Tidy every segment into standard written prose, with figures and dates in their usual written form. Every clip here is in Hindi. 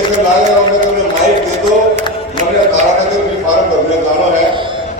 लेकर लाया और मैं तुम्हें माइक दे दो, मैंने तारानगर भी फार्म भरने जाना है।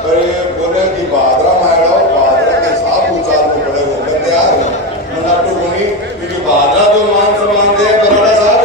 पर ये बोले कि बहादुरा मायरा बहादुरा के साथ उचार को पड़े हो मैं तैयार हूँ मनाटू होनी, क्योंकि बहादुरा तो मान सम्मान दे बराड़ा साहब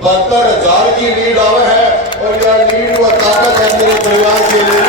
72,000 की लीड आवे है और यह लीड व ताकत है मेरे परिवार के लिए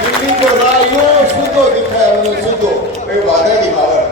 दिल्ली को राइयो सुधो दिखा है उन्हें सुधो वे वादे दिखावर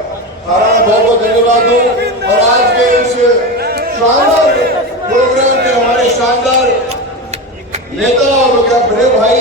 सारा बहुत बहुत धन्यवाद दूं। और आज के इस शानदार प्रोग्राम में हमारे शानदार नेता और क्या बड़े भाई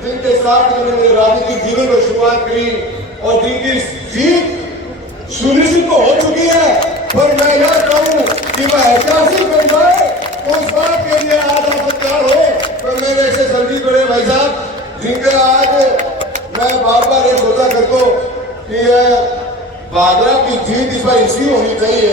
जिनके साथ उन्होंने राजनीतिक जीवन में शुरुआत करी और जिनकी जीत सुनिश्चित तो हो चुकी है, पर मैं यह कहूं कि वह ऐतिहासिक बन जाए उस बात के लिए आज आप तैयार हो। तो मेरे ऐसे संदीप बड़े भाई साहब जिनके आज मैं बार बार ये सोचा करता हूं कि बहादुरा की जीत इस बार इसलिए होनी चाहिए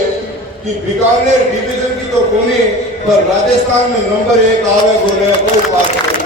कि बीकानेर डिवीजन की तो कोनी पर राजस्थान में नंबर 1 आवे बोले कोई बात नहीं।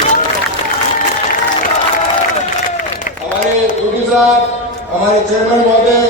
हमारे योगी साहब, हमारे चेयरमैन महोदय,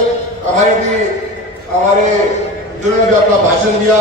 हमारे जिन्होंने भी अपना भाषण दिया,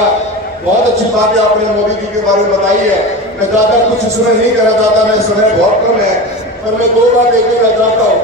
बहुत अच्छी बात है आपने मोदी जी के बारे में बताई है। मैं ज्यादा कुछ इसमें नहीं कहना चाहता, मैं समय बहुत कम है, पर मैं 2 बात कहना चाहता हूँ।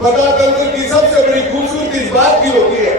प्रजातंत्र की सबसे बड़ी खूबसूरती इस बात की होती है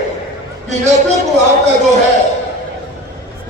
कि नेतृत्व आपका जो है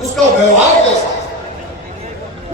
उसका व्यवहार कैसा।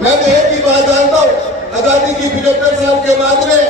मैं तो एक ही बात जानता हूं, आजादी की 75 साल के बाद में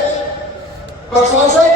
प्रशासन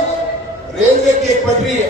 रेलवे की एक पटरी है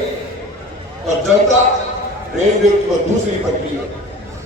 और जनता रेलवे की दूसरी पटरी है,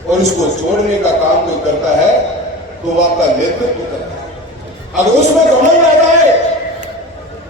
और इसको जोड़ने का काम कोई करता है तो वो आपका नेतृत्व करता है। अगर उसमें घमंड आ जाए,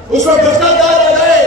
उसमें भ्रष्टाचार आ जाए,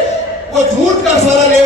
वो झूठ का सारा ले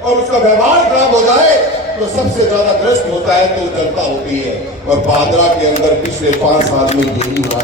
और उसका व्यवहार खराब हो जाए तो सबसे ज्यादा ग्रस्त होता है तो जनता होती है। और बहादुरा के अंदर पिछले 5 साल में यही हुआ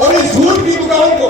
और इस झूठ की दुकान को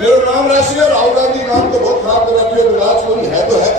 मेरा नाम राशि और राहुल गांधी नाम तो बहुत खराब कर रखी है, विराट कोहली है तो है।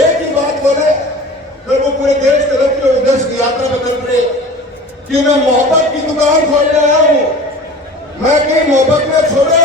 एक ही बात बोले फिर वो पूरे देश के लोग देश की यात्रा में कर रहे कि मैं मोहब्बत की दुकान खोलने आया हूं, मैं कहीं मोहब्बत में छोड़ो।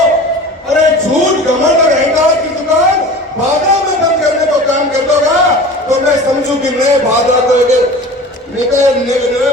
अरे झूठ घमंड और अहंकार की दुकान बहादुरा में बंद करने को काम कर दोगा तो मैं समझू कि मैं बहादुरा को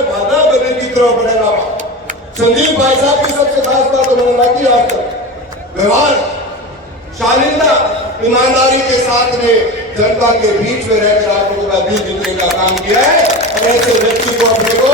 बहादुरा बनने की तरफ बढ़ेगा। संदीप भाई साहब की सबसे खास बात उन्होंने रखी आज तक व्यवहार, शालीनता, ईमानदारी के साथ में जनता के बीच में रहकर आपको का दिल जीतने का काम किया है। और ऐसे व्यक्ति को अपने को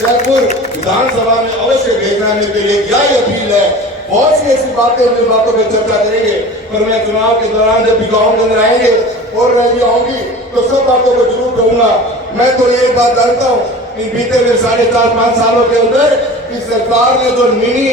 जयपुर विधानसभा में अवश्य भेजना के लिए क्या अपील है। बहुत सी ऐसी बातें हम बातों पर चर्चा करेंगे, पर मैं चुनाव के दौरान जब भी गाँव के अंदर आएंगे और रैली होंगी तो सब बातों को जरूर कहूंगा। मैं तो ये बात जानता हूँ कि बीते हुए 4.5-5 सालों के अंदर इस सरकार ने जो मिनी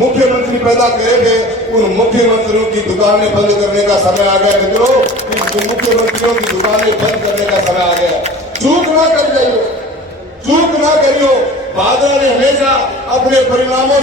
मुख्यमंत्री पैदा करे थे, उन मुख्यमंत्रियों की दुकानें बंद करने का समय आ गया। मित्रों, इन मुख्यमंत्रियों की दुकानें बंद करने का समय आ गया। चूक ना कर जाइयो, चूक ना करियो। बहादुरा ने हमेशा अपने परिणामों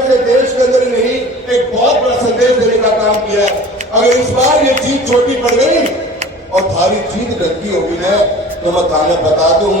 से देश के अंदर नहीं एक बहुत बड़ा संदेश देने का काम किया है। अगर इस बार ये जीत छोटी पड़ गई और थारी जीत लगती होगी ना तो मैं थाने बता दूं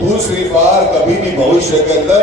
दूसरी बार कभी भी भविष्य के अंदर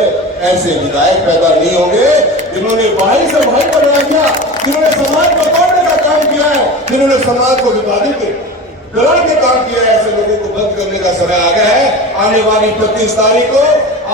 ऐसे विधायक पैदा नहीं होंगे जिन्होंने भाई से भाई को लड़ा दिया, जिन्होंने समाज को तोड़ने का काम किया है, जिन्होंने समाज को विभाजित लड़ा के काम किया है। ऐसे लोगों को बंद करने का समय आ गया है। आने वाली 25 तारीख को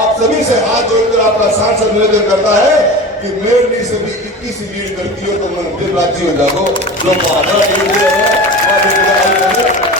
आप सभी से हाथ जोड़कर आपका सांसद निवेदन करता है कि मेरे से भी 21 लीड करती हो तो मैं फिर राज्य हो जाओ जो बहादुरा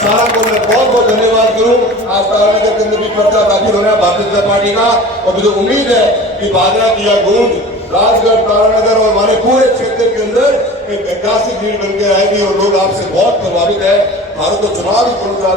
सारा को मैं बहुत बहुत धन्यवाद करूं। आज तारानगर के अंदर भी पर्चा दाखिल हो रहा है भारतीय जनता पार्टी का, और मुझे उम्मीद है कि बहादुरा की यह गूंज राजगढ़, तारानगर और हमारे पूरे क्षेत्र के अंदर एक ऐतिहासिक लीड बनकर आएगी और लोग आपसे बहुत प्रभावित है। भारत तो चुनाव ही कौन सा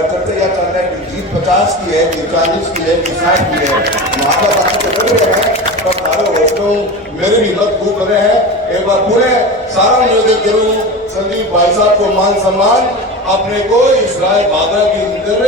करते या कर रहे हैं कि जीत 50 की है कि 40 की है कि 60 की है, महात्मा गांधी तो कर रहे हैं पर सारे वैष्णव मेरे भी मत खूब रहे हैं। एक बार पूरे सारा निवेदन करूं संदीप भाई साहब को मान सम्मान अपने को इस राय बहादुरा की अंदर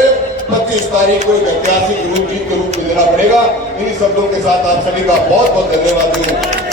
25 तारीख को एक ऐतिहासिक जीत के रूप में देना पड़ेगा। इन्हीं शब्दों के साथ आप सभी का बहुत बहुत धन्यवाद दूं।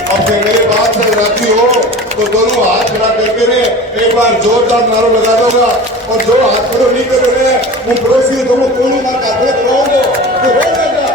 अब से मेरे बात से राजी हो तो दोनों हाथ खड़ा करके ने एक बार जोरदार नारों लगा दोगा, और जो हाथ खड़े नहीं कर रहे हैं उन पड़ोसी दोनों कोने मार का हाथ लगाओगे तो हो जाएगा।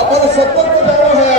अपन सत्तर को जाना है।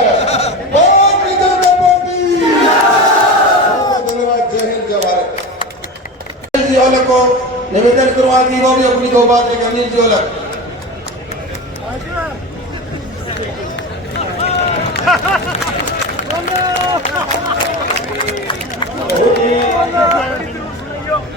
निवेदन करूँगा कि वो भी अपनी दो बातें कर लीजिए अलग।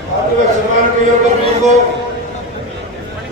बहुत ही सम्मान के योग्य बुजुर्गों,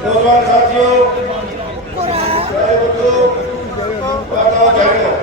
नौजवान साथियों, बड़े बच्चों, माताओं बहनों,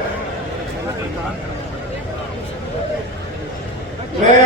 मैं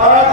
आज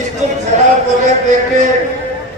इस तुम शराब को देख के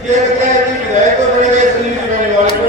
ये लगता है कि विधायक को बड़े गए सुनील जी बने वाले को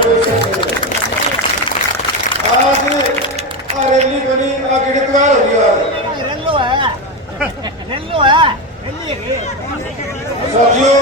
आज रैली बनी गिरफ्तार हो गया। साथियों,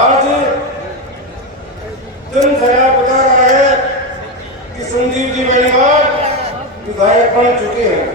आज जनसभा बता रहा है कि संजीव जी बेनीवाल विधायक बन चुके हैं,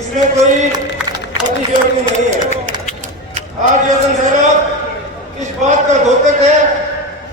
इसमें कोई अतिशयोक्ति नहीं है। आज ये जनसभा इस बात का द्योतक है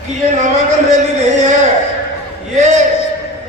कि ये नामांकन रैली नहीं है, ये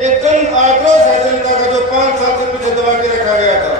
एक जन आक्रोश है जनता का जो 5 साल से पीछे दबा के रखा गया था।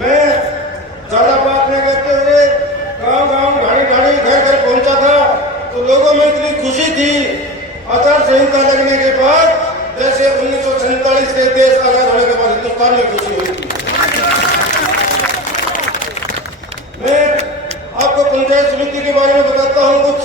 मैं ज्यादा बात नहीं करते हुए गांव-गांव, घाड़ी-घाड़ी, घर-घर पहुंचा था तो लोगों में इतनी खुशी थी आचार संहिता लगने के बाद जैसे 1947 के देश आजाद होने के बाद हिंदुस्तान में खुशी हुई थी। मैं आपको पंचायत समिति के बारे में बताता हूँ कुछ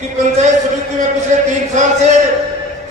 कि पंचायत समिति में पिछले 3 साल से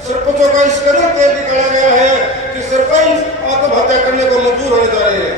सरपंचों का इस कदर तेल निकाला गया है कि सरपंच आत्महत्या करने को मजबूर होने जा रहे हैं।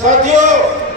साथियों,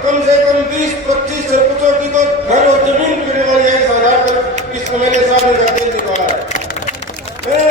कम से कम 20-25 सरपंचों की तो घर और जमीन गिरने वाली है इस आधार पर इस एमएलए साहब ने तेल निकाला है। मैं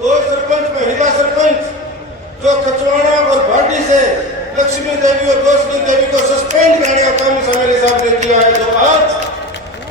2 सरपंच, महिला सरपंच जो कचवाड़ा और भाटी से लक्ष्मी देवी और रोशनी देवी को सस्पेंड करने का काम इस एमएलए साहब ने किया है, जो आज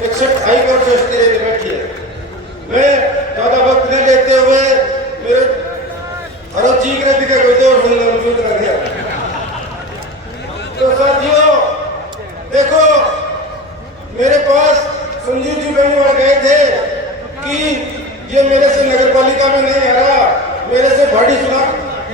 61 हाईकोर्ट से स्टे बैठी है। मैं ज्यादा वक्त नहीं लेते हुए मेरे हर चीज ने दिखे कोई दौर मौजूद कर दिया। तो साथियों देखो, मेरे पास संजीव जी बेनीवाल गए थे कि ये मेरे से नगर पालिका में नहीं आ रहा, मेरे से भाड़ी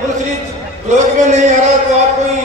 मंत्री ब्लॉक में नहीं आ रहा, तो आप कोई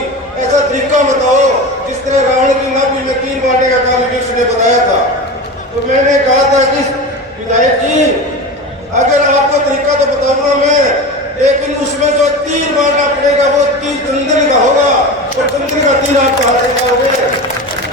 ऐसा तरीका बताओ जिस तरह रावण की नाभि में 3 बांटने का काम ने बताया था। तो मैंने कहा था कि विधायक जी, अगर आपको तरीका तो बताऊंगा मैं, लेकिन उसमें जो तीर मारना पड़ेगा वो तीर चंदन का होगा और चंदन का तीर आप कहां से मारोगे।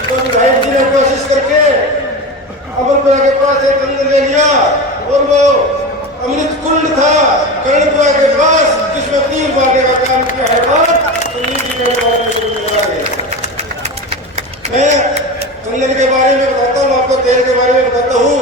तो विधायक जी ने कोशिश करके अमरपुरा के पास एक चंदन ले लिया और वो अमृत कुंड था कर्णपुरा के पास जिसमें तीर मारने का काम किया है। मैं चंदन के बारे में बताता हूँ, आपको तेल के बारे में बताता हूँ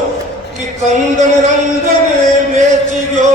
कि चंदन रंजन बेच गयो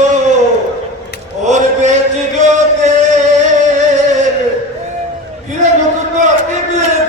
और बेच गयो तेल, फिर रुकता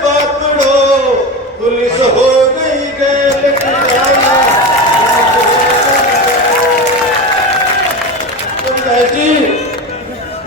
बापड़ो पुलिस हो गई गैल जी।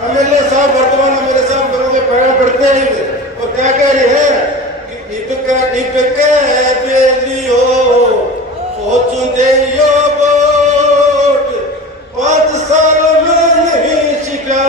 एमएलए साहब वर्तमान एमएलए साहब घरों में पैरा पड़ते हैं और क्या कह रहे हैं कि बेलियो दे वोट 5 साल में नहीं सीखा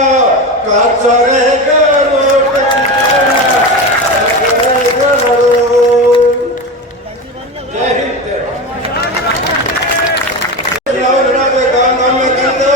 काचा रहेगा रोट। जय हिंद। चुनाव लड़ा के गांव में कहता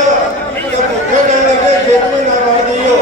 जब भूखे न लगे खेत में ना मार दियो।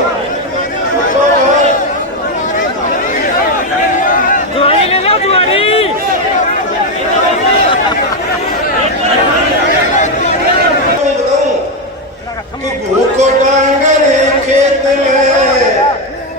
भूखो डांगर खेत में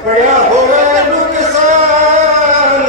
बड़ा होगा नुकसान,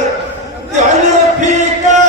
ध्यान फीका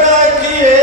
रखिए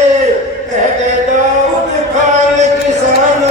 दाऊद खान किसान,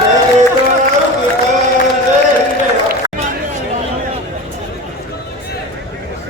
दाऊद खान।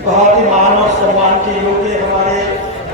बहुत ही मान और सम्मान के योग्य हमारे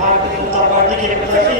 भारतीय जनता पार्टी के प्रत्याशी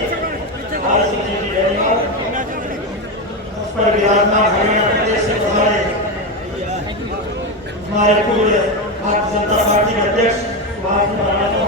उस पर विराजमान हरियाणा प्रदेश से पधारे हमारे पूर्व भारतीय जनता पार्टी के अध्यक्ष सुभाष महाराजा,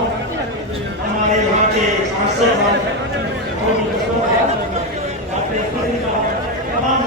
हमारे यहाँ के सांसद तमाम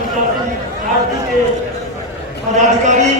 पार्टी के पदाधिकारी,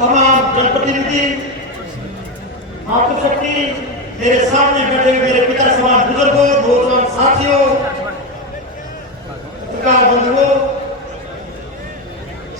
तमाम जनप्रतिनिधि, मेरे सामने बैठे हुए मेरे पिता समान बुजुर्गों, नौजवान साथियों, पत्रकार बंधुओं,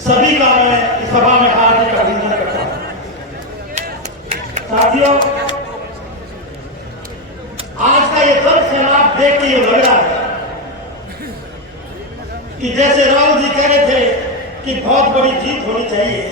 सभी का मैं इस सभा में हार्दिक अभिनंदन करता हूं। साथियों, आज का ये जन सैलाब देख के ये लग रहा है कि जैसे राहुल जी कह रहे थे कि बहुत बड़ी जीत होनी चाहिए,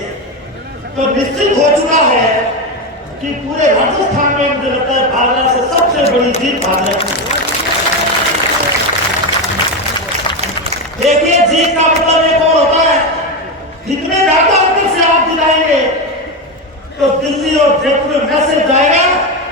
तो निश्चित हो चुका है कि पूरे राजस्थान में मुझे लगता है भाजपा से सबसे बड़ी जीत भाजपा की। देखिए, जीत का मतलब एक और होता है, जितने ज्यादा अंतर से आप दिलाएंगे तो दिल्ली और जयपुर में मैसेज जाएगा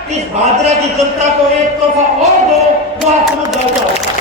कि इस भाजपा की जनता को एक तोहफा और दो, वो आप समझ जाएगा होता है।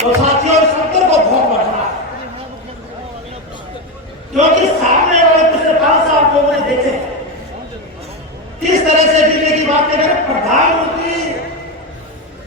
तो साथियों, इस अंतर को बहुत बढ़ना है, क्योंकि सामने वाले पिछले 5 साल लोगों ने देखे किस तरह से बीमे की बात करें। प्रधानमंत्री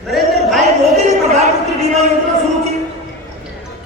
नरेंद्र भाई मोदी ने प्रधानमंत्री बीमा योजना शुरू की,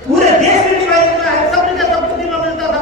पूरे देश में बीमा योजना है, सबने सबको बीमा मिलता था।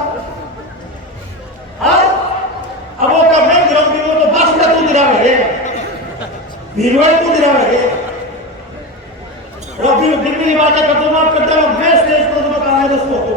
और अब वो कर रहे बीमा तो बस का तू गिरा रहे बीमा तू गिरा रहे रबी दिल्ली की बातें करते हुए मैं स्टेज पर बताया दोस्तों को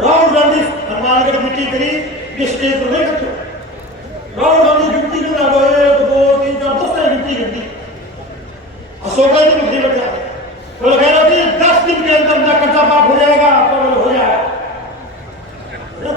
राहुल गांधी हनुमानगढ़ मीटिंग करी, स्टेज पर नहीं करते। राहुल गांधी गिनती करना, 1 2 3 4 10 गिनती करती, अशोक जी गिनती करता है, बोले कह रहे थे 10 दिन के अंदर ना कर्जा माफ हो जाएगा, आपका हो जाएगा।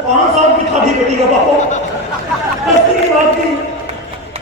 5 साल की खादी कटी का बापो 10 दिन की बात की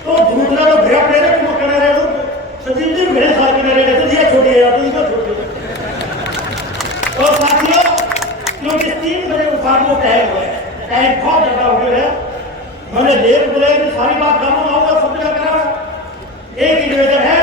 तो झूठना तो भेड़ ले रहे, तुम कहने रहे हो सचिन जी भेड़ साल के रहे तो ये छोड़िए या तो इसको छोड़ दीजिए। तो साथियों, क्योंकि 3 बजे उठा को टाइम हुआ है, टाइम बहुत ज्यादा हो गया है, मैंने देर बुलाए कि सारी बात गाँव में आऊंगा, सब जगह करा। एक ही निवेदन है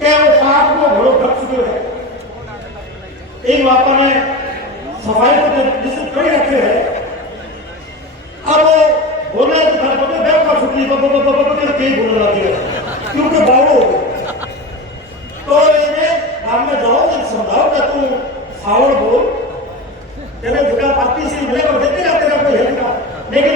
कि वो साथ को घोड़ों ढक चुके हैं, एक बापा ने सफाई को जिससे कड़ी रखे है, अब वो बोलने तो घर पर बैठ कर छुट्टी तेज बोलने लगी है, क्योंकि बाबू तो इन्हें काम में जाओ, समझाओ कि तू फावड़ बोल, तेरे बेटा पार्टी से मिले और देते जाते रहे कोई है का, लेकिन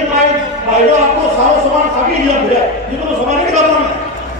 भाइयों आपको सारा सामान खाके लिया मिला, जिनको तो सामान नहीं करना है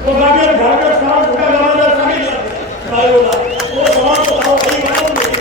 तो गाड़ी घर का सामान भूखा लगाना खाके लिया भाइयों का वो सामान तो खाओ कहीं बनाओ नहीं।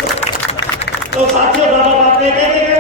तो साथियों, ज्यादा बात नहीं कहेंगे,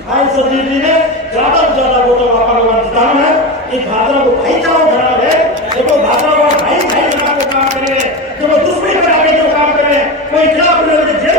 भाई संजीव जी ने ज्यादा से ज्यादा वोटों का भगवान जिताना है, इस भाजपा को भाईचारा बनाना है, देखो भाजपा को भाई भाई बना के काम करे, जो दुश्मनी बना के जो काम करे, कोई खिलाफ जेल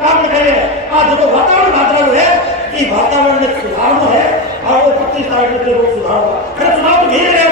काम करे। आज देखो वातावरण भाजपा है कि वातावरण में सुधार है और वो 25 तारीख के लोग सुधार होगा, फिर चुनाव तो नहीं रहे,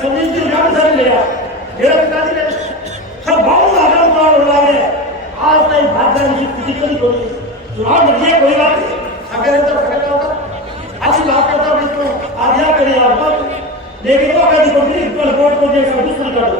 संजीव जी नाम से ले रहा मेरा पिताजी ने सब बहुत आगे चुनाव लड़ा है, आज तक भाजपा की स्थिति कभी बोली चुनाव लड़िए कोई बात नहीं, अगर तो खड़ा होगा अच्छी बात करता हूँ इसको आज्ञा करिए आप, लेकिन वो कभी कंपनी वोट को जैसा दुश्मन कर दो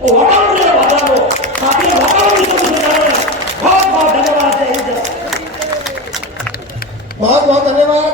वो वातावरण को काफी वातावरण की बहुत बहुत धन्यवाद है। बहुत बहुत धन्यवाद।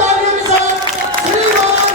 तालियों के साथ श्रीमान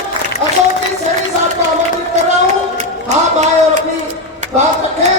अशोक जी सैनी साहब को आमंत्रित कर रहा हूँ, आप आए और अपनी बात रखें।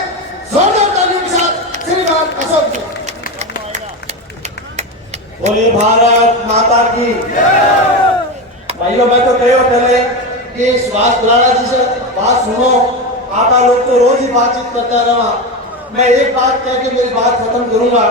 जोरदार तालियों के साथ श्रीमान अशोक जी। बोलिए भारत माता की। भाइयों, मैं तो कहो पहले कि सुभाष बराड़ा जी से बात सुनो, आता लोग तो रोज ही बातचीत करता रहा, मैं एक बात कह के मेरी बात खत्म करूंगा।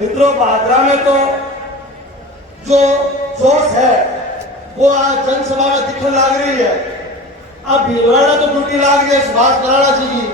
मित्रों, भादरा में तो जो जोश है वो आज जनसभा में दिखने लग रही है। अब भीलवाड़ा तो ड्यूटी लाग रही है सुभाष बराड़ा जी की,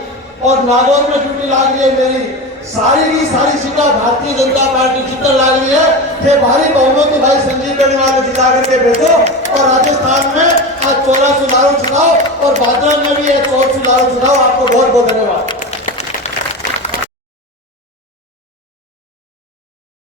और नागौर में ड्यूटी लाग रही है मेरी। सारी की सारी सीटा भारतीय जनता पार्टी जीतने लग रही है। ये भारी बहुमत तो भाई संजीव बेनीवाल ने जिता करके भेजो, और राजस्थान में आज 14 सुधारों चुनाव और भादरा में भी 14 सुधारों चुनाव। आपको बहुत बहुत धन्यवाद।